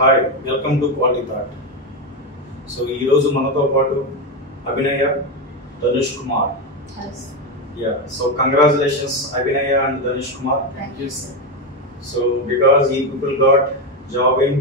Hi welcome to Quality Thought. So ఈరోజు మనతో పాటు Abhinaya, Dhanush Kumar. So congratulations Abhinaya and Dhanush Kumar. Thank you, sir. So because you people got job in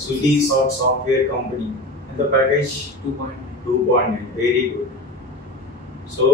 Swiggy software company and the package 2.9 very good. So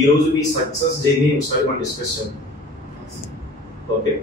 ఈరోజు మీ success journey ఒకసారి మనం discuss చేద్దాం. Okay,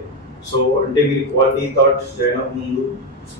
so అంటే మీరు quality thought join అవ్వక ముందు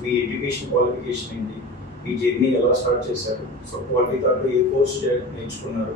మీ ఎడ్యుకేషన్ క్వాలిఫికేషన్ ఏంటి, మీ journey ఎలా స్టార్ట్ చేశారు, సో క్వాలిటీ థాట్లో ఏ కోర్స్ నేర్చుకున్నారు,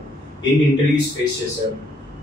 ఎన్ని ఇంటర్వ్యూస్ ఫేస్ చేశారు,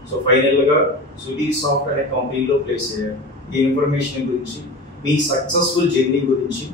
సో ఫైనల్గా స్విగ్గీ సాఫ్ట్ అనే కంపెనీలో ప్లేస్ అయ్యారు. ఈ ఇన్ఫర్మేషన్ గురించి మీ సక్సెస్ఫుల్ జర్నీ గురించి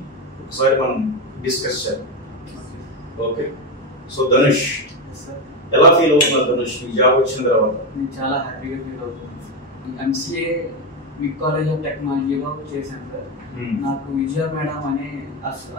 ఒకసారి మనం డిస్కస్ చేద్దాం. ఓకే, సో ధనుష్ ఎలా ఫీల్ అవుతున్నారు? ధనుష్ మీ జాబ్ వచ్చిన తర్వాత నేను చాలా హ్యాపీగా ఫీల్ అవుతున్నాను. ఎంసీఏ మిడ్ కాలేజ్ ఆఫ్ టెక్నాలజీలో చేశాను సార్. నాకు విజయ మేడం అనే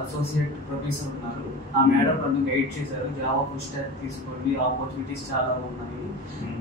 అసోసియేట్ ప్రొఫెసర్ ఉన్నారు. ఆ మేడం నన్ను గైడ్ చేశారు. జావా ఫుల్ స్టాక్ తీసుకోండి, ఆపర్చునిటీస్ చాలా ఉన్నాయి,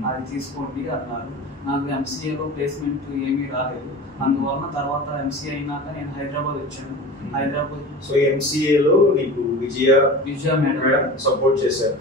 అది తీసుకోండి అన్నారు. నాకు ఎంసీఏలో ప్లేస్మెంట్ ఏమీ రాలేదు. అందువలన తర్వాత ఎంసీఏ అయినాక నేను హైదరాబాద్ వచ్చాను. హైదరాబాద్ సో ఎంసీఏలో నీకు విజయ మేడం సపోర్ట్ చేశారు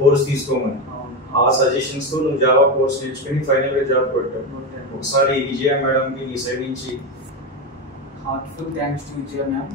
కోర్స్ తీసుకోమని. ఆ సజెషన్స్ తో నువ్వు జావా కోర్స్ నేర్చుకుని ఫైనల్ గా జాబ్ కొట్టావు. ఒకసారి విజయ మేడం కి నీ సైడ్ నుంచి heartful thanks to Vijaya ma'am.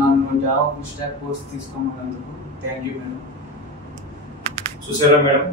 నన్ను జావా ఫుల్ స్టాక్ కోర్స్ తీసుకోమన్నందుకు థ్యాంక్ యూ మేడం. చూసారా మేడం,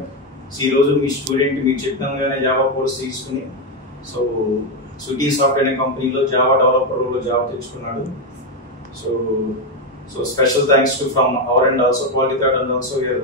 ఈ రోజు మీ స్టూడెంట్ మీకు చెప్పినగానే జావా కోర్స్ తీసుకుని సో స్విగ్గీ సాఫ్ట్ అనే కంపెనీలో జావా డెవలపర్ రోల్లో జాబ్ తెచ్చుకున్నాడు. So special thanks to from our end also Quality Thought, and also we are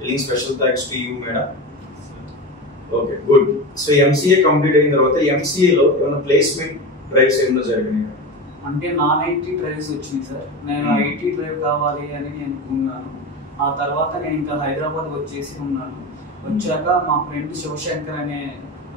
telling special thanks to you madam. Okay, good. So MCA complete అయిన తర్వాత MCA లో ఏమైనా placement drives ఏమైనా జరిగినాయి? అంటే non IT drives వచ్చినాయి sir. నేను IT drive కావాలి అని నేను ఉన్నాను. ఆ తర్వాత నేను ఇంకా హైదరాబాద్ వచ్చేసి ఉన్నాను. వచ్చాక మా ఫ్రెండ్ శివశంకర్ అనే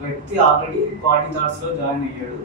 వ్యక్తి ఆల్రెడీ క్వాలిటీ థాట్స్ లో జాయిన్ అయ్యాడు.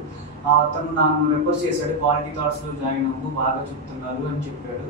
అతను నన్ను రిక్వెస్ట్ చేశాడు, క్వాలిటీ థాట్స్ లో జాయిన్ అవ్వు, బాగా చెప్తున్నారు అని చెప్పాడు.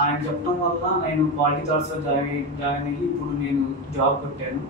ఆయన చెప్పడం వల్ల నేను క్వాలిటీ థాట్స్ లో జాయిన్ అయ్యి ఇప్పుడు నేను జాబ్ కొట్టాను.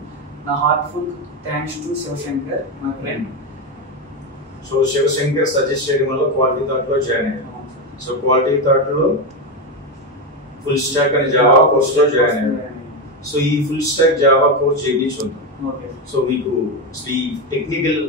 నా heartful thanks to Shivashankar my friend. So Shivashankar suggest చేయడం వల్ల క్వాలిటీ థాట్ లో జాయిన్ అయ్యాను. సో క్వాలిటీ థాట్ లో ఫుల్ స్టాక్ అని జావా కోర్స్ లో జాయిన్ అయ్యాను. సో ఈ full stack java course journey చూద్దాం. సో మీకు ఈ టెక్నికల్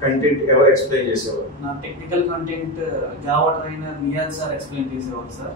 కంటెంట్ ఎవరు ఎక్స్ప్లెయిన్ చేసేవారు? నా technical content java trainer Niaz sir explain చేసేవారు సార్.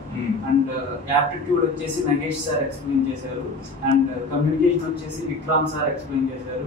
అండ్ యాప్టిట్యూడ్ వచ్చేసి నగేష్ సార్ ఎక్స్ప్లెయిన్ చేశారు. అండ్ కమ్యూనికేషన్ వచ్చేసి విక్రామ్ సార్ ఎక్స్ప్లెయిన్ చేశారు.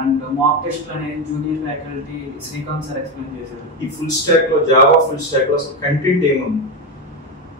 అండ్ మాక్ టెస్ట్ అనేది junior faculty Srikanth sir explain చేశారు. ఈ ఫుల్ స్టాక్ లో జావా ఫుల్ స్టాక్ లో కంటెంట్ ఏముంది?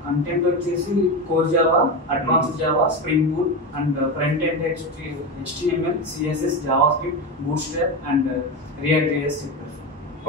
కంటెంట్ వచ్చేసి core Java, advanced Java, spring boot, and front end HTML, CSS, JavaScript, Bootstrap, and React JS చెప్పారు.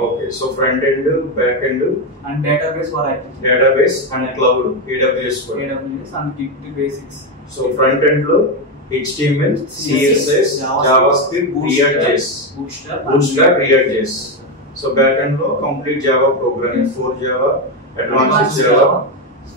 Okay, so front end, back end, and database and cloud AWS and Git basics. So front end లో HTML, CSS, JavaScript, React JS, Bootstrap, React JS. So back end లో complete Java programming, core Java, advanced Java,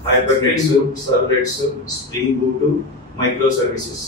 Hibernates, servlets, Spring Boot, micro services.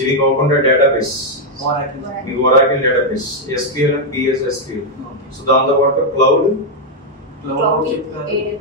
ఇవి కాకుండా database, Oracle database, SQL and PSSQL. So దాంతో పాటు cloud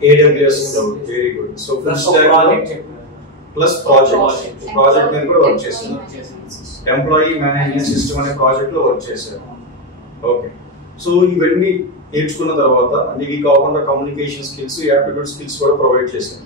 AWS cloud. Very good. So full stack plus project మీద కూడా work చేశారు. Employee management system అనే project లో work చేశారు. ఓకే, సో ఇవన్నీ నేర్చుకున్న తర్వాత అంటే ఇవి కాకుండా కమ్యూనికేషన్ స్కిల్స్, యాప్టిట్యూడ్ స్కిల్స్ కూడా ప్రొవైడ్ చేశారు.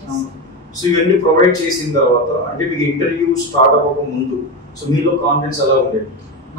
సో ఇవన్నీ ప్రొవైడ్ చేసిన తర్వాత అంటే మీకు ఇంటర్వ్యూ స్టార్ట్ అవ్వక ముందు సో మీలో కాన్ఫిడెన్స్ ఎలా ఉండేది?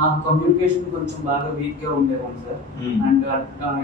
నాకు కమ్యూనికేషన్ కొంచెం బాగా వీక్ గా ఉండేవాను సార్. అండ్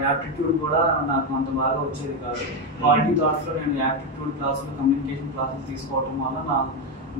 యాప్టిట్యూడ్ కూడా నాకు అంత బాగా వచ్చేది కాదు. క్వాలిటీ థాట్స్ లో నేను యాప్టిట్యూడ్ క్లాసులు, కమ్యూనికేషన్ క్లాసులు తీసుకోవడం వల్ల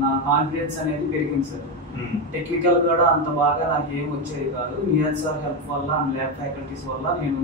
నా కాన్ఫిడెన్స్ అనేది పెరిగింది సార్. టెక్నికల్ కూడా అంత బాగా నాకు ఏం వచ్చేది కాదు. నియాజ్ సార్ హెల్ప్ వల్ల అండ్ ల్యాబ్ ఫ్యాకల్టీస్ వల్ల నేను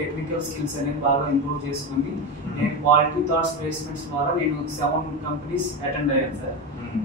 టెక్నికల్ స్కిల్స్ అనేది బాగా ఇంప్రూవ్ చేసుకుని నేను క్వాలిటీ థాట్స్ ప్లేస్మెంట్స్ ద్వారా నేను 7 కంపెనీస్ అటెండ్ అయ్యాను సార్.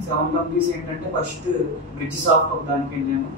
7 కంపెనీస్ ఏంటంటే ఫస్ట్ బ్రిడ్జ్ సాఫ్ట్ ఒక దానికి వెళ్ళాను,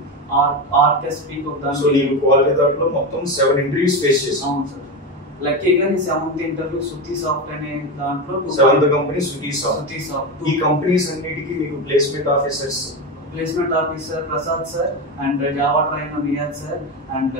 ఆర్టెస్ పీక్ ఒక దానికి. సో నీకు క్వాలిటీ థాట్ లో మొత్తం 7 ఇంటర్వ్యూస్ ఫేస్ చేశావు? అవును సార్. లక్కీగా నేను 7th ఇంటర్వ్యూ సుత్తి సాఫ్ట్ అనే దాంట్లో 7th కంపెనీ సుత్తి సాఫ్ట్. ఈ కంపెనీస్ అన్నిటికీ మీకు placement officer Prasad sir and Java trainer Niaz sir and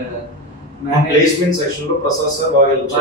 placement section లో ప్రసాద్ సార్ బాగా హెల్ప్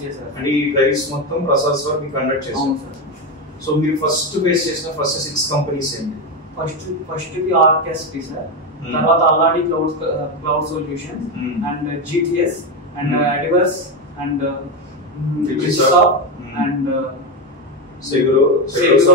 చేశారు. అంటే ఈ డ్రైవ్స్ మొత్తం ప్రసాద్ సార్ మీకు కండక్ట్ చేశారు. సో మీరు ఫస్ట్ ఫేస్ చేసిన ఫస్ట్ 6 కంపెనీస్ ఏంటి? ఫస్ట్ ఆర్కెస్ట్రీ సార్, తర్వాత అల్లాడి cloud solutions and GTS and అడివర్స్ అండ్ అండ్ సెగ్రో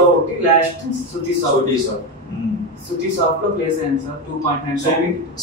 ఒకటి లాస్ట్ సుతి సాఫ్ట్ లో ప్లేస్ అయ్యాను సార్ 2.9. సో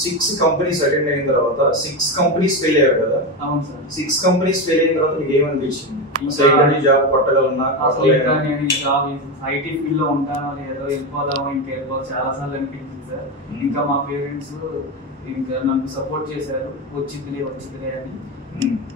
6 కంపెనీస్ అటెండ్ అయిన తర్వాత 6 కంపెనీస్ ఫెయిల్ అయ్యారు కదా? అవును సార్. 6 కంపెనీస్ ఫెయిల్ అయిన తర్వాత మీకు ఏమనిపించింది? అసలు జాబ్ కొట్టగలనా? అసలు ఇంకా నేను జాబ్ IT ఫీల్డ్ లో ఉంటాను ఏదో వెళ్ళిపోదాము ఇంకెళ్ళిపోదాం చాలా సార్లు అనిపించింది సార్. ఇంకా మా పేరెంట్స్ ఇంకా నన్ను సపోర్ట్ చేశారు, వచ్చిందిలే అని.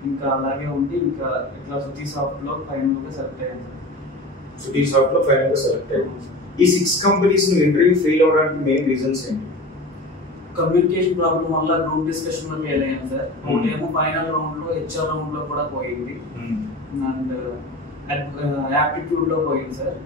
ఇంకా అలాగే ఉండి ఇంకా ఇట్లా సుతి సాఫ్ట్ లో ఫైనల్ గా సెలెక్ట్ అయ్యాను సార్. సుతి సాఫ్ట్ లో ఫైనల్ గా సెలెక్ట్ అయ్యాను. ఈ 6 కంపెనీస్ ను ఇంటర్వ్యూ ఫెయిల్ అవడానికి మెయిన్ రీజన్స్ ఏంటి? కమ్యూనికేషన్ ప్రాబ్లం వల్ల గ్రూప్ డిస్కషన్ లో ఫెయిల్ అయ్యాను సార్. ఒకటేమో ఫైనల్ రౌండ్ లో HR రౌండ్ లో కూడా పోయింది అండ్ యాప్టిట్యూడ్ లో పోయింది సార్.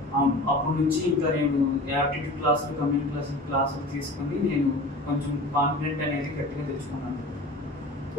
అప్పటి నుంచి ఇంకా నేను యాప్టిట్యూడ్ క్లాసులు కమ్యూనికేషన్ క్లాసులు తీసుకుని నేను కొంచెం కాన్ఫిడెంట్ అనేది గట్టిగా తెచ్చుకున్నాను.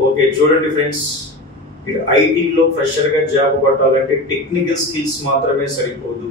ఓకే, చూడండి ఫ్రెండ్స్, మీరు ఐటీలో ఫ్రెషర్ గా జాబ్ కొట్టాలంటే టెక్నికల్ స్కిల్స్ మాత్రమే సరిపోదు,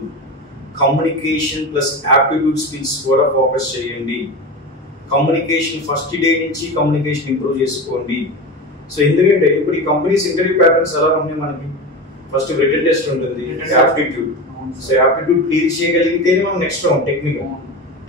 కమ్యూనికేషన్ ప్లస్ యాప్టిట్యూడ్ స్కిల్స్ కూడా ఫోకస్ చేయండి. కమ్యూనికేషన్ ఫస్ట్ డే నుంచి కమ్యూనికేషన్ ఇంప్రూవ్ చేసుకోండి. సో ఎందుకంటే ఇప్పుడు ఈ కంపెనీస్ ఇంటర్వ్యూ ప్యాటర్న్స్ ఎలా ఉన్నాయి, మనకి ఫస్ట్ రిటన్ టెస్ట్ ఉంటుంది, యాప్టిట్యూడ్. సో యాప్టిట్యూడ్ క్లియర్ చేయగలిగితేనే మనం నెక్స్ట్ రౌండ్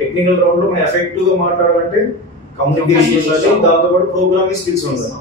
టెక్నికల్ రౌండ్ లో మనం ఎఫెక్టివ్ గా మాట్లాడాలంటే కమ్యూనికేషన్ ఉండాలి, దాంతో పాటు ప్రోగ్రామింగ్ స్కిల్స్ ఉండాలి.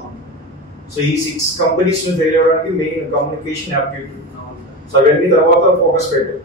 సో ఈ 6 కంపెనీస్ ను ఫెయిల్ అవ్వడానికి మెయిన్ కమ్యూనికేషన్, యాప్టిట్యూడ్. సో అవన్నీ తర్వాత ఫోకస్ పెట్టారు.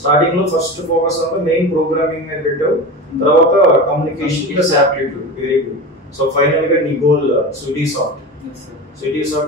స్టార్టింగ్ లో ఫస్ట్ ఫోకస్ అంతా మెయిన్ ప్రోగ్రామింగ్ మీద పెట్టావు, తర్వాత communication plus aptitude. Very good. So final గా నీ గోల్ సుటి సాఫ్ట్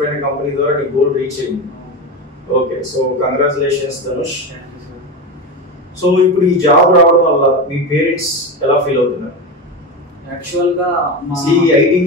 అనే కంపెనీ ద్వారా నీ గోల్ రీచ్ అయింది. Okay, so congratulations Dhanush. So ఇప్పుడు ఈ జాబ్ రావడం వల్ల మీ పేరెంట్స్ ఎలా ఫీల్ అవుతున్నారు? యాక్చువల్ గా ఈ ఐటీ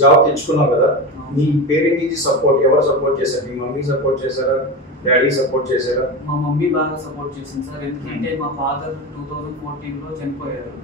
జాబ్ తెచ్చుకున్నావు కదా, మీ పేరెంట్ నుంచి సపోర్ట్ ఎవరు సపోర్ట్ చేశారు? మీ మమ్మీ సపోర్ట్ చేశారా, డాడీ సపోర్ట్ చేశారా? మా మమ్మీ బాగా సపోర్ట్ చేసింది సార్. ఎందుకంటే మా ఫాదర్ 2014 లో చనిపోయారు.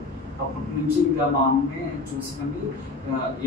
అప్పటి నుంచి ఇంకా మా అమ్మే చూసుకుని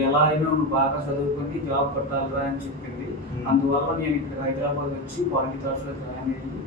ఎలా అయినా నువ్వు బాగా చదువుకొని జాబ్ కొట్టాలరా అని చెప్పింది. అందువల్ల నేను ఇక్కడ హైదరాబాద్ వచ్చి పాలిటెక్నిక్ లో జాయిన్ అయ్యి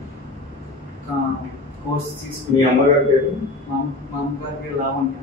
కోర్స్ తీసుకుని. మీ అమ్మగారి పేరు? మా అమ్మగారి పేరు లావణ్య.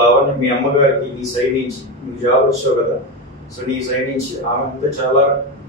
లావణ్య, మీ అమ్మగారికి నీ సైడ్ నుంచి నువ్వు జాబ్ వచ్చావు కదా, సో నీ సైడ్ నుంచి ఆమె చాలా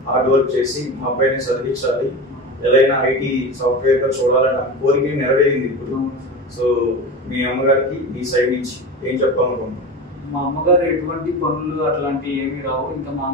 హార్డ్ వర్క్ చేసి మా అబ్బాయిని చదివించాలి, ఎలా ఐటీ సాఫ్ట్వేర్ గా చూడాలని నా కోరిక నెరవేరింది ఇప్పుడు. సో మీ అమ్మగారికి మీ సైడ్ నుంచి ఏం చెప్పాలనుకుంటున్నాను? మా అమ్మగారు ఎటువంటి పనులు అట్లాంటివి ఏమీ రావు. ఇంకా మా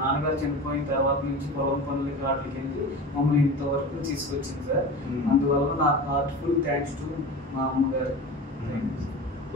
నాన్నగారు చనిపోయిన తర్వాత నుంచి పొలం పనులకి వాటికి వెళ్ళి మమ్మల్ని ఇంతవరకు తీసుకొచ్చింది సార్. అందువల్ల నాకు హార్ట్ఫుల్ థ్యాంక్స్ టు మా అమ్మగారు.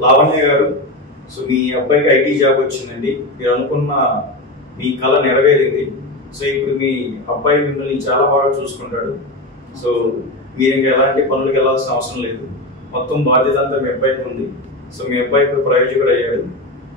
లావణ్య గారు, సో మీ అబ్బాయికి ఐటీ జాబ్ వచ్చిందండి, మీరు అనుకున్న మీ కళ నెరవేరింది. సో ఇప్పుడు మీ అబ్బాయి మిమ్మల్ని చాలా బాగా చూసుకుంటాడు. సో మీరు ఇంకా ఎలాంటి పనులకు వెళ్ళాల్సిన అవసరం లేదు, మొత్తం బాధ్యత అంతా మీ అబ్బాయికి ఉంది. సో మీ అబ్బాయి ఇప్పుడు ప్రయోజకుడు అయ్యాడు.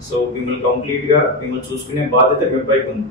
సో మిమ్మల్ని కంప్లీట్ గా మిమ్మల్ని చూసుకునే బాధ్యత మీ అబ్బాయికి ఉంది.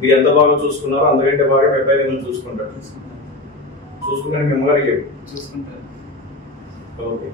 మీరు ఎంత బాగా చూసుకున్నారో అంతకంటే బాగా మీ అబ్బాయి మిమ్మల్ని చూసుకుంటాడు. చూసుకుంటాను మీ అమ్మగారికి చూసుకుంటారు. Okay,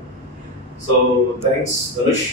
so thanks Dhanush.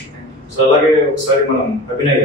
So అలాగే ఒకసారి మనం అభినయ్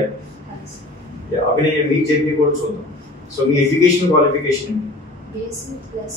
మీ జర్నీ కూడా చూద్దాం. సో మీ ఎడ్యుకేషన్ క్వాలిఫికేషన్ ఏంటి? BSc plus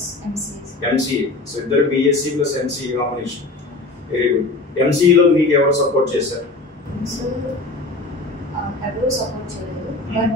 MCA. సో ఇద్దరు BSc plus MCA combination. Very good. MCA లో మీకు ఎవరు సపోర్ట్ చేశారు? సో ఎవరు సపోర్ట్ చేయలేదు, but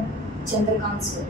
Chandrakant sir,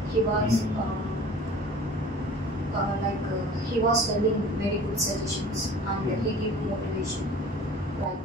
he was telling very good suggestions and he gave motivation.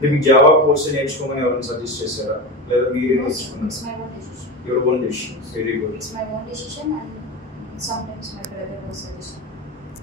మీకు జావా కోర్స్ నేర్చుకోమని ఎవరైనా సజెస్ట్ చేశారా, లేదా మీరే నేర్చుకున్నారా? It's my own decision. Your own decision. Very good. It's my own decision and sometimes my brother was suggesting.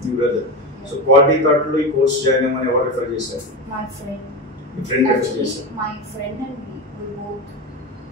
Your brother. So quality thought లో ఈ course join అవ్వమని ఎవరు రిఫర్ చేశారు? My friend. Me friend refer చేశారు. My friend and me, we both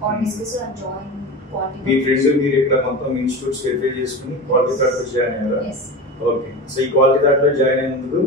all discussed and joined quality. Me friends మీరు ఇక్కడ మొత్తం institutes verify చేసుకుని క్వాలిటీ థాట్ లో జాయిన్ అయ్యారా? Yes. ఓకే, సో ఈ క్వాలిటీ థాట్ లో జాయిన్ అయినందుకు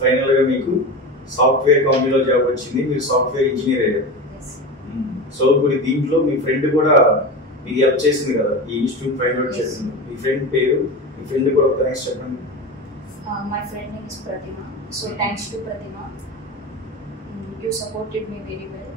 ఫైనల్ గా మీకు సాఫ్ట్వేర్ కంపెనీలో జాబ్ వచ్చింది, మీరు సాఫ్ట్వేర్ ఇంజనీర్ అయ్యారు. సో ఇప్పుడు దీంట్లో మీ ఫ్రెండ్ కూడా మీకు హెల్ప్ చేసింది కదా, ఈ ఇన్స్టిట్యూట్ ఫైండ్ అవుట్ చేసింది. మీ ఫ్రెండ్ పేరు, మీ ఫ్రెండ్ కూడా థ్యాంక్స్ చెప్పండి. My friend name is Pratima. So thanks to Pratima, you supported me very well.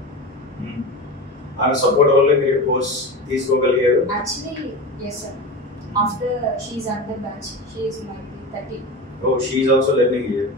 ఆమె సపోర్ట్ వల్ల మీరు course తీసుకోగలిగారు. Actually, yes sir. After she is another batch, she is might be 30. Oh, she is also learning here.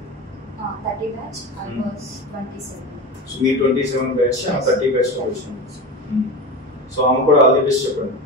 30 batch. I was 27. So me 27 batch, 30 batch లో వచ్చాను. So ఆమె కూడా all the best చెప్పండి.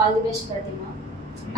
All the best, Pratima.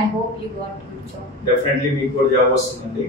I hope you got good job. Definitely మీకు కూడా job వస్తుందండి.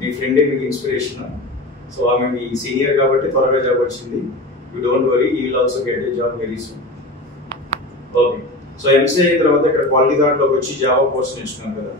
మీ ఫ్రెండే మీకు ఇన్స్పిరేషన్. సో ఆమె మీ సీనియర్ కాబట్టి త్వరగా జాబ్ వచ్చింది. You don't worry, you will also get a job very soon. Okay, so MCA అయిన తర్వాత ఇక్కడ క్వాలిటీ దాంట్లోకి వచ్చి జావా కోర్స్ నేర్చుకున్నాం కదా.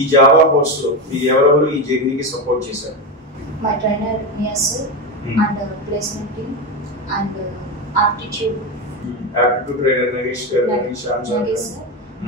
ఈ జావా కోర్సులో మీరు ఎవరెవరు ఈ జర్నీకి సపోర్ట్ చేశారు? My trainer Mia sir and placement team and aptitude trainer Nagesh garu, Shyam sir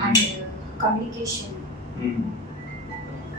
and communication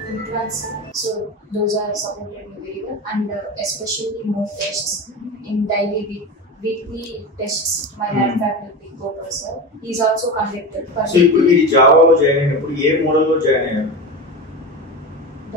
Vidwan sir. So those are supported me very well, and especially mock tests in daily weekly tests. My lab faculty Gopal sir, he is also conducted. So ఇప్పుడు మీరు జావాలో join అయినప్పుడు ఏ మోడల్లో join అయ్యారు?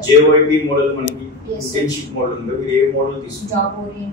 JYP model మనకి internship model ఉంది. మీరు ఏ model తీసుకున్నారు?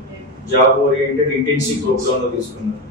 Job oriented internship programme లో తీసుకున్నారు.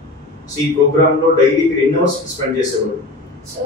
సో ఈ ప్రోగ్రామ్ లో డైలీ మీరు ఎన్ని అవర్స్ స్పెండ్ చేసేవారు? So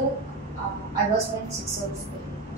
I was spending 6 hours.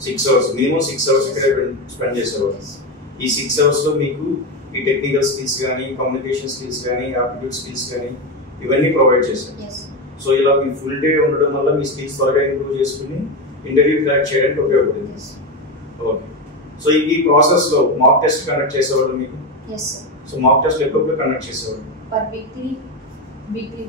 6 hours, మేము 6 hours ఇక్కడ స్పెండ్ చేసేవారు. ఈ 6 hours లో మీకు ఈ టెక్నికల్ స్కిల్స్ కానీ, కమ్యూనికేషన్ స్కిల్స్ కానీ, ఆప్టిట్యూడ్ స్కిల్స్ కానీ ఇవన్నీ ప్రొవైడ్ చేశారు. సో ఇలా మీ ఫుల్ డే ఉండడం వల్ల మీ స్కిల్స్ త్వరగా ఇంప్రూవ్ చేసుకుని ఇంటర్వ్యూ క్రాక్ చేయడానికి ఉపయోగపడింది. ఓకే, సో ఈ ప్రాసెస్ లో మాక్ టెస్ట్ కండక్ట్ చేసేవాళ్ళు మీకు? సో మాక్ టెస్ట్ ఎప్పుడు కండక్ట్ చేసేవాళ్ళు? weekly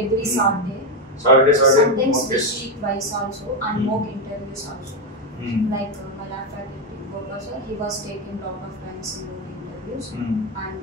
every Saturday sometimes mock test. week wise also and mock interviews also. Like my lab faculty Gopal sir, he was taking lot of times in mock interviews and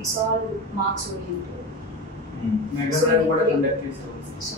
it's all marks oriented.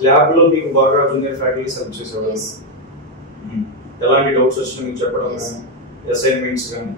Lab లో మీకు బాగా junior faculties help చేసేవారు? ఎలాంటి doubts వచ్చినా మీకు చెప్పడం కానీ, assignments కానీ,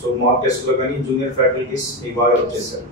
సో మాక్ టెస్ట్ లో కానీ జూనియర్ ఫ్యాకల్టీస్ మీకు బాగా హెల్ప్ చేశారు.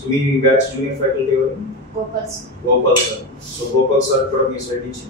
సో మీ బ్యాచ్ జూనియర్ ఫ్యాకల్టీ ఎవరు? Gopal sir. So Gopal sir కూడా మీ సైడ్ నుంచి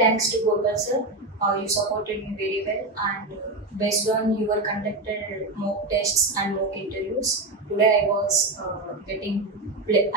thanks to Gopal sir, you supported me very well, and based on your conducted mock tests and mock interviews, today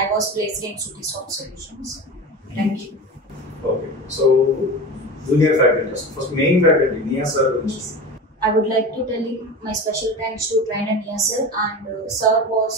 I was placed in Sutisoft Solutions. Thank you. Okay, so junior faculty, first main faculty Nia sir. I would like to tell you my special thanks to trainer Nia sir, and sir was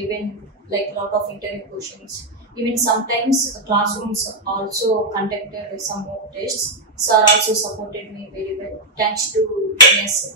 given like lot of interview questions. Even sometimes classrooms also conducted some mock tests. Sir also supported me very well. Thanks to Nia sir.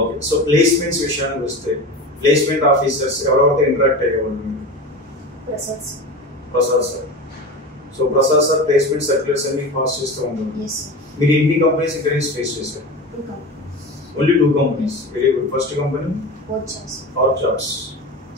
Okay, so placements విషయానికి వస్తే placement officers ఎవరెవరితో interact అయ్యేవాళ్ళు? Prasad sir. So Prasad sir placement circulars అన్ని pass చేస్తూ ఉంటారు. మీరు ఎన్ని companies interviews face చేశారు? 2 companies. Only 2 companies. Very good. First company? Hot Jobs.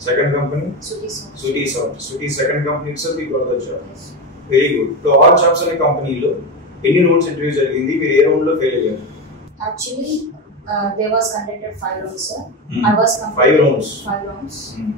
Second company? Sutisoft. Suti second company itself you got the job. Yes. Very good. So Hot Jobs అనే కంపెనీలో ఎన్ని rounds interview జరిగింది? మీరు ఏ round లో fail అయ్యారు? Actually there was conducted 5 rounds sir. I was completed 5 rounds.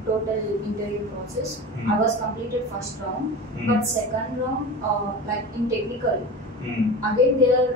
Total interview process. I was completed first round, but second round like in technical again they are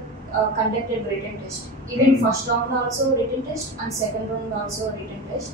conducted written test. Even first round also written test and second round also written test.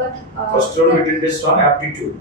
But first round written test on aptitude.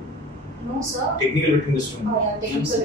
No sir. Technical written test. Technical.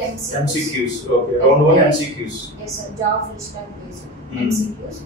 That is MCQs. Okay. Round 1 MCQs. Yes sir. Java full stack based MCQs.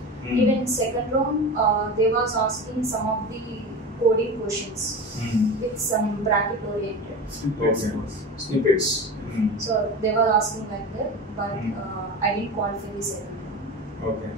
Even second round they was asking some of the coding questions with some bracket oriented snippets. So they were asking like that, but I didn't qualify the second round. Okay.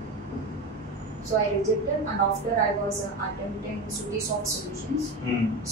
So I rejected, and after I was attempting Sutisoft Solutions.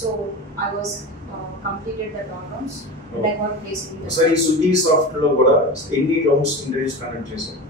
So I was completed the rounds and I got placed in the. So in Sutisoft lo kuda any rounds interviews conduct chesaru?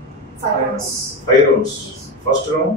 5 rounds. 5 rounds. First round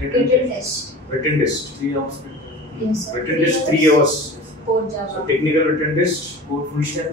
written test. 3 hours. Yes sir. Written test 3 hours. Code Java. So technical written test. Code full stack.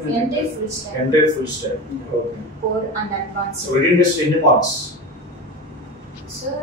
Entire full stack. Okay. Core and advanced. So written test any marks? Sir,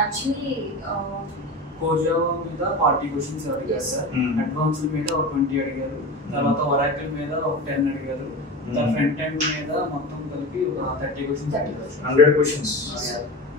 actually Core Java మీద 40 questions అడిగారు sir. Advanced మీద ఒక 20 అడిగారు. తర్వాత Oracle మీద ఒక 10 అడిగారు. Front end మీద మొత్తం కలిపి ఒక 30 క్వశ్చన్స్ అడిగారు. 100 questions.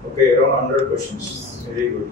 Okay, around 100 questions. Very good.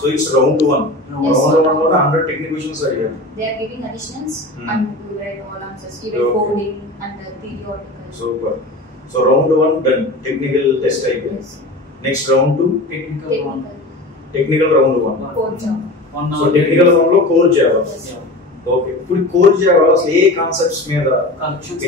So it's round 1. Yes, round 1 lo 100 technical questions are here. They are giving additionals and we write all answers, even coding and the theory articles. Super. So round 1 done. Technical test అయిపోయింది. Yes. Next round 2. Technical round 1. Core Java. So technical round లో core Java. Yes. Okay. ఇప్పుడు core Java అసలు ఏ concepts మీద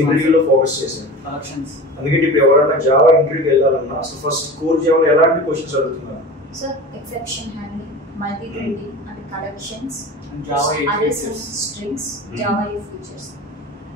ఇంటర్వ్యూలో focus చేశారు? Collections. అందుకే ఇప్పుడు ఎవరైనా జావా ఇంటర్వ్యూకి వెళ్ళాలన్నా అసలు ఫస్ట్ core Java ఎలాంటి క్వశ్చన్స్ అడుగుతున్నారు? Sir, exception handling, multi-threading, and collections, And Java arrays and features. strings, Java features,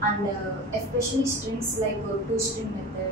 and especially strings like toString method,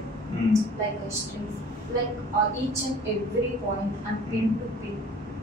like a string, like each and every point and pin to pin.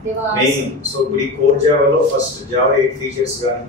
They were main so ఇప్పుడు ఈ core Java లో first Java 8 features గానీ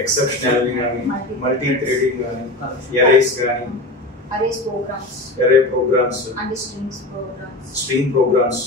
exception handling గానీ multi threading గానీ arrays గానీ arrays programs array programs and strings programs. string programs.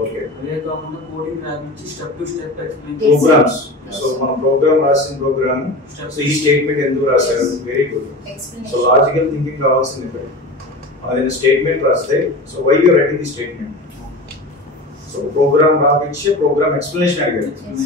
Okay. అదే కాకుండా coding language step to step explain Yes. Programs. Yes. So మనం ప్రోగ్రామ్ రాసిన program so ఈ statement ఎందుకు రాశారు? Very good. Explanation. So logical thinking కావాల్సింది ఇక్కడ. అదే స్టేట్మెంట్ రాస్తే so why you writing the statement. So program రాపిచ్చి ప్రోగ్రామ్ ఎక్స్ప్లెనేషన్ అడిగారు. Yes.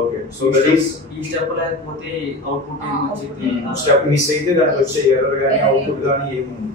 Okay. So that is ఈ స్టెప్ లేకపోతే అవుట్పుట్ ఏం వచ్చింది స్టెప్ మిస్ అయితే దానికి వచ్చే ఎర్రర్ గానీ అవుట్పుట్ గానీ ఏముంది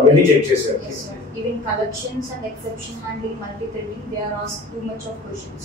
అవన్నీ చెక్ చేశారు. Yes, sir. Even collections and exception handling, multi-threading, they are asked too much of questions.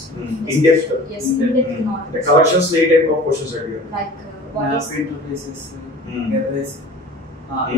In depth. Yes, in depth knowledge. The collections A type of questions అడిగారు? Like what map is interfaces Hmm. Arrays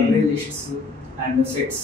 array lists and sets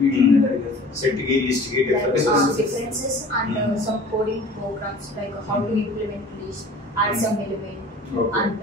వీటి మీద అడిగారు set కి list కి differences. differences and some coding programs like how to implement list, add some element, Okay. and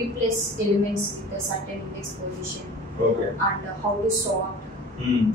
replace elements with a certain index position, okay. and how to sort.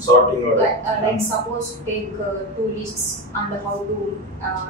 Sorting order. Like suppose take two lists and how to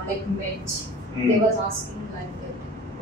like merge. Hmm. They was asking like that.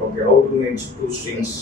Okay. How to make two strings.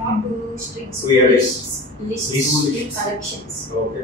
Not two strings. Two arrays. Lists. Lists. In collections. Okay.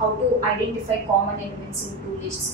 How to identify common elements in two lists.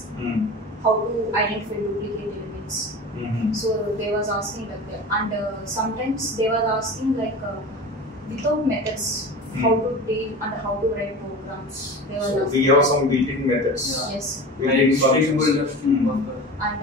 How to identify duplicate elements. So they was asking like that, and sometimes they was asking like without methods, how to deal and how to write programs. They was So we asking. have some built-in methods. Yeah. Yes, Built-in functions. and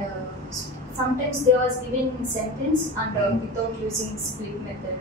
sometimes they was given sentence and without using split method.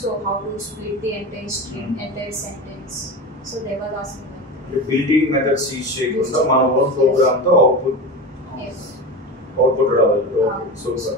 So how to split the entire string, entire sentence. So they was asking like that. Built in methods use చేయకుండా మన own program తో output Yes. రావాలి. Okay. Super.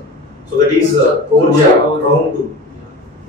So that is core Java round 2.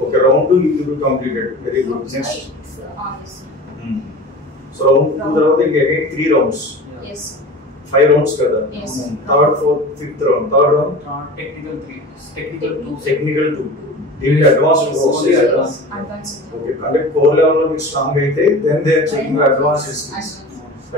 Okay. round 2 you will completed. Very good. Next. Yes. So round 2 తర్వాత ఇంకా again 3 rounds. Yes. 5 rounds కదా. Yes. Third, fourth, fifth round. Third round technical 3 technical 2 technical 2. దీనికి advanced course చేయాలి. Advanced. Okay. అంటే core level లో మీకు strong అయితే then they are checking advanced skills.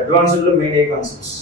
Advanced లో మెయిన్ ఏ concepts?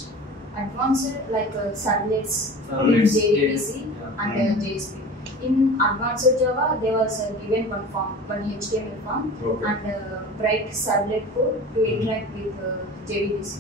Advanced like servlets, Servlets, JDBC, yeah. and JSP. In advanced Java, there was given one form, one HTML form, Okay. and write servlet code to interact with JDBC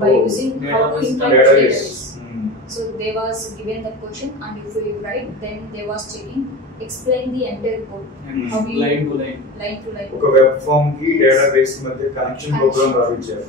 by Oh, using how to database. interact Database. database. So they was given the question, and if you write, then they was checking, explain the entire code, how you line to line line to line. ఒక web form కి database మధ్య connection programme రాయించారు.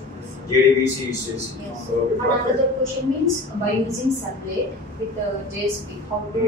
JDBC use చేసి. Yes. Okay. And another question means by using servlet with JSP, how to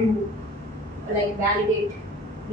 like validate,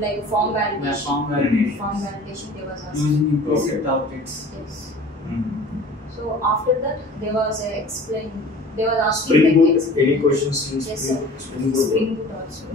like form validation. Form validation. Form validation they was asking. Using implicit Okay. Objects Yes. Mm. So after that there was explain. They was asking Spring like Boot. explain. Any questions in Yes, Spring? sir. Spring Boot. Spring Boot also.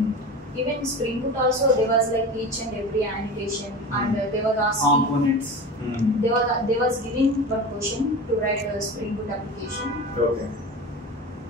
Even Spring Boot also there was like each and every annotation, and they was asking. Components They was giving one question to write a Spring Boot application. Okay.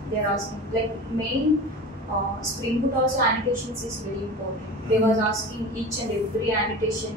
They are asking like main Spring Boot also annotations is very important. They was asking each and every annotation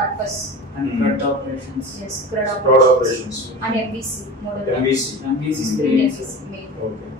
purpose. And CRUD operations Yes, CRUD Cloud operations. operations. And MVC model. MVC. MBC Spring main MVC main. Okay.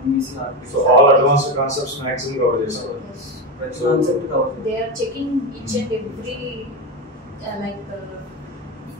MBC So all advanced concepts maximum cover చేస్తారు. Yes. ప్రతి concept cover They are checking each and every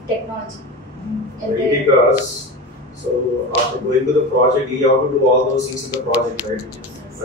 technology. And Right, because so after going to the project, you have to do all those things in the project, right?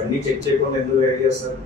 అన్ని check చేయకుండా ఎందుకు wait చేస్తారు?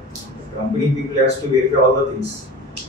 Company people has to verify all the things.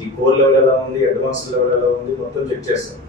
ఈ core level ఎలా ఉంది, advance level ఎలా ఉంది, మొత్తం చెక్ చేస్తారు.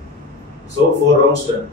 So 4 rounds done.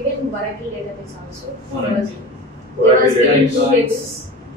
even Oracle database also. Oracle. There was Oracle given two database.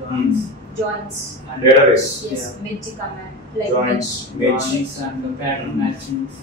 tables, joins. Database. Yes, merge command. Like Joins, merge. And pattern matchings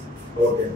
okay.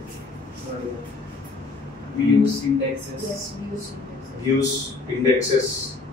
views, indexes. Yes, views indexes. Views, indexes.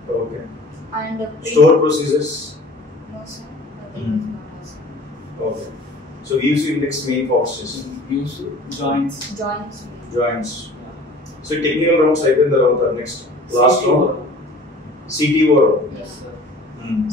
Okay. And Store procedures. No sir, nothing was not asked. Okay. So views index main process. Views, joins. Joins. So technical rounds అయిపోయిన తర్వాత next last round CTO round. Yes. sir.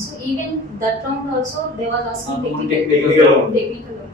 So even that round also they was asking Technical round. technical round.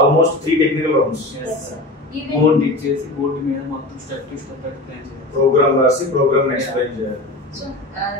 Almost 3 technical rounds. Yes, Yes, sir. sir. Even board ఇచ్చేసి board మీద మొత్తం step to step explain చేయాలి. Programme రాసి program explain చేయాలి. so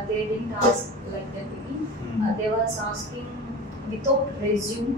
they didn't ask like that really. They was asking without resume,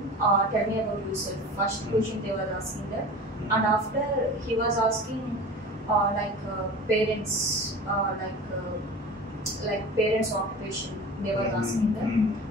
tell me about yourself. First question they were asking that, and after he was asking parents, like parents occupation. They were asking that,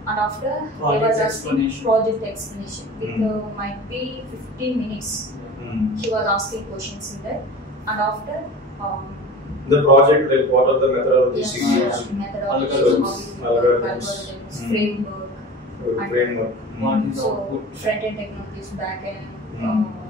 and after they was asking project explanation with might be 15 minutes. He was asking questions in that, and after the project, like what are the methodologies you use? Algorithms, framework, Framework. What is so output? front end technologies, back end,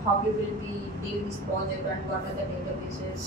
how you will be deal this project and what are the databases,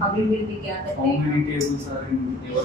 how you will be gather How many data. tables are in your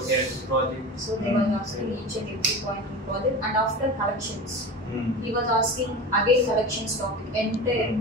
project? So they were asking each and every point in project, and after collections, he was asking again collections topic, entire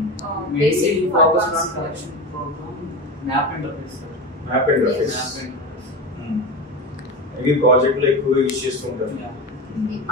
basic Mainly to focused on advanced collection program, map interface, sir. Map interface. Map interface. ఇవి project లో ఎక్కువ use చేస్తుంటారు. Yeah.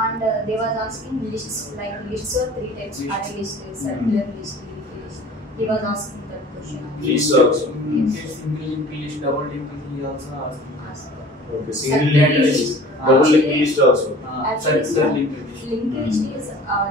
And they was asking lists, like lists are 3 types: array list, circular list, linked list. He was asking that question. Lists also. Yes. Single linked list, double linked list, he also asking. Okay, single linked list, double linked list also. Actually, Circular linked list. linked list is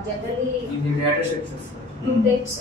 generally In the data structures, sir. 2 types.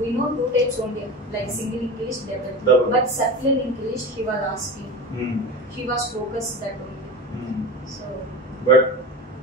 We know 2 types only, like single linked list, double. Double. But circular linked list, he was asking. Hmm. He was focused that only. So But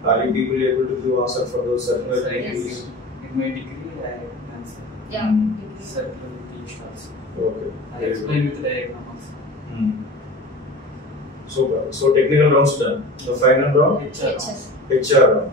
are you people able to give answer for those circular Yes, linked yes. list? In my degree, I answer. yeah, Circular linked list also. Okay. I explain with diagram also. Super. So technical rounds done. The final round, HR. HR round.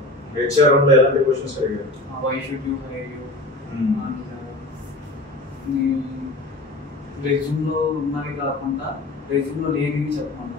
HR round లో ఎలాంటి questions అడిగారు? Why should you hire you? And me resume లో ఉన్నవి కాకుండా resume లో లేనివి చెప్పమన్నారు.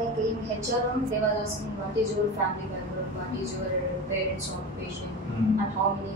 like in HR round, they were asking what is your family background, what is your parents' occupation, and how many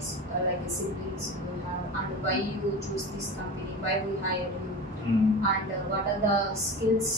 siblings you have, and why you choose this company, why we hired you, and what are the skills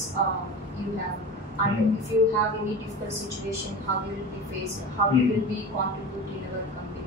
you have, and if you have any difficult situation, how you will be faced, how you will be contribute in our company.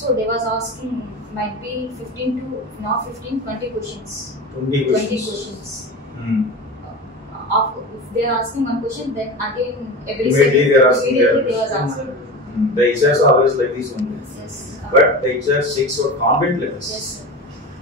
So they was asking might be 20 questions. 20 questions. If they are asking one question, then again Immediately they are asking immediately they the was asking. The HRs are always like this only. Yes. But the HR checks your confidence levels. Yes, sir.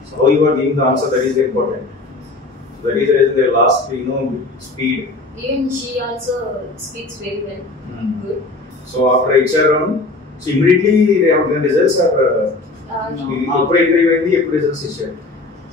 So how you are giving the answer, that is important. So that is the reason they will ask, speed. Even she also speaks very well. Good. So after HR round, so immediately they have given results or ఎప్పుడు interview అయింది, ఎప్పుడు results ఇచ్చారు?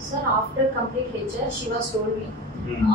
Sir, after complete HR, she was told me.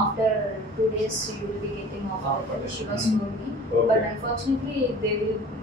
After 2 days, you will be getting offer letter. She was told me. Okay. But unfortunately,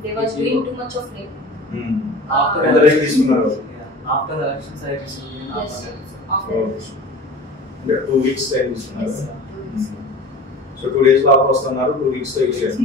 they was doing too much of late. After ఎంత time తీసుకున్నారు? After the elections, I received an Yes. offer. After Okay. election. 2 weeks time తీసుకున్నారు. Yes, sir. 2 weeks. So 2 days లో offer వస్తున్నారు, 2 weeks లో ఇచ్చారు.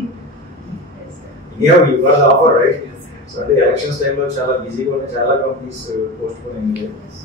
Yes, sir. Yeah, you got the offer, right? Yes. So అంటే elections టైంలో చాలా బిజీగా ఉన్నాయి, చాలా కంపెనీస్ పోస్ట్ పోన్ అయింది. Yes.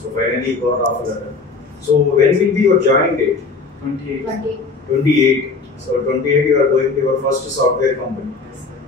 So finally got offer letter. So when will be your joining date? 28. 28. So 28 you are going to your first software company. Yes, sir.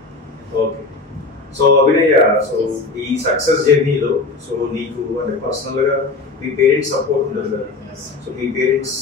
Okay. So Abhinay, so ఈ success జర్నీలో so నీకు అంటే personal గా మీ parents support ఉంటుంది కదా. Yes. So మీ parents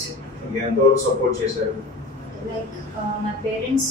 ఎంతవరకు support చేశారు? Like my parents,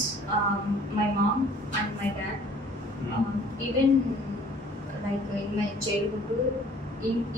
my mom and my dad, even like in my childhood,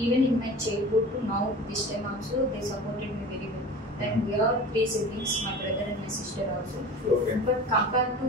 even in my childhood to now, this time also they supported me very well. Like we are 3 siblings, my brother and my sister also. Okay. But compared to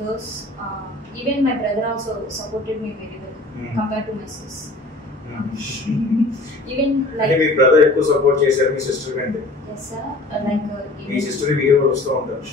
those, even my brother also supported me very well compared to my sis. Even అంటే like మీ brother ఎక్కువ support చేశారు మీ sister కంటే? yes sir, like మీ sister video వస్తూ ఉంటారు.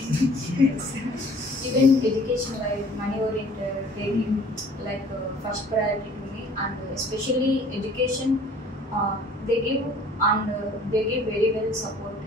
even education, like money oriented, they give like first priority to me, and especially education they give, and they give very well support.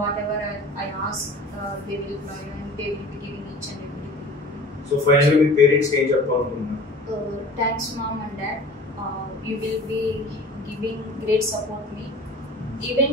whatever I ask, they will provide and they will be giving each and everything. So finally, me parents ఏం చెప్పాలనుకుంటున్నారు? Thanks mom and dad. You will be giving great support me. Even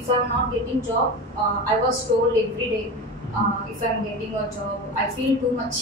if I'm not getting job, I was told every day if I'm getting a job, I feel too much.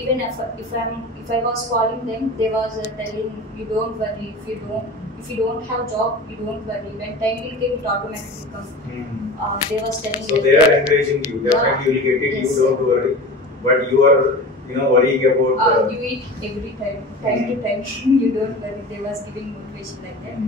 Even if I was calling them, they was telling you don't worry. If you don't have job, you don't worry. When time will come, it automatically come. They was telling. So they are encouraging you. Definitely you will get it. Yes, you don't worry. But you are worrying about. You eat every time to time. You don't worry. They was giving motivation like that.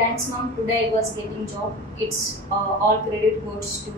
Thanks mom. Today I was getting job. It's all credit goes to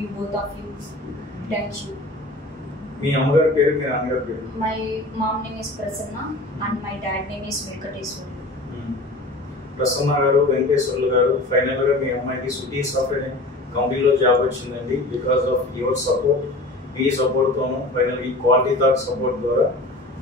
you both of you. Thank you. మీ అమ్మగారి పేరు, మీ నాన్నగారి పేరు? My mom name is Prasanna and my dad name is Venkateswarlu. Prasanna గారు, వెంకటేశ్వర్లు గారు, final గా మీ అమ్మాయికి సుటీ software కంపెనీలో job వచ్చిందండి. Because of your support, me support తోను ఫైనల్ ఈ క్వాలిటీ థాట్ సపోర్ట్ ద్వారా.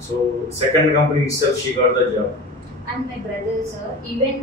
So second company itself she got the job. And my brothers, even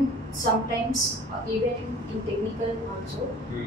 sometimes, even in technical also,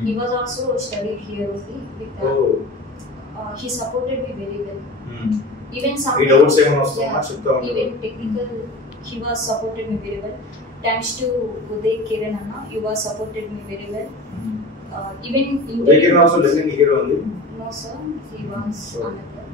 he was also studied here only. He supported me very well. Even sometimes, even technical, he was supported me very well. Thanks to Uday Kiran Anna, you was supported me very well. Even Uday Kiran also listening here only? No sir, he was another.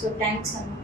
So thanks Anna.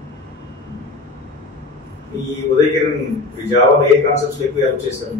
ఈ ఉదయ్ కిరణ్ జావాలో ఏ concepts ఎక్కువ help చేశారు?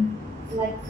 Like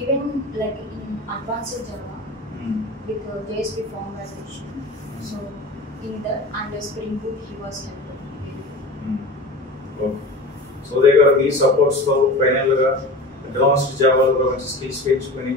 even like in advanced Java with JSP formalization. So in that and Spring Boot he was helping me. Okay. So they got these supports for final గా advanced Java లో మంచి skills పెంచుకొని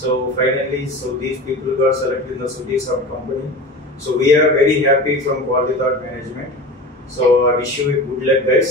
so finally these people got selected in the Suti's company. So we are very happy from Quality Thought Management. So I wish you good luck guys.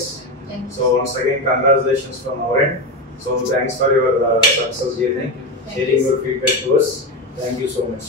So once again congratulations from our end. So thanks for your success journey, sharing your feedback to us. Thank you so much.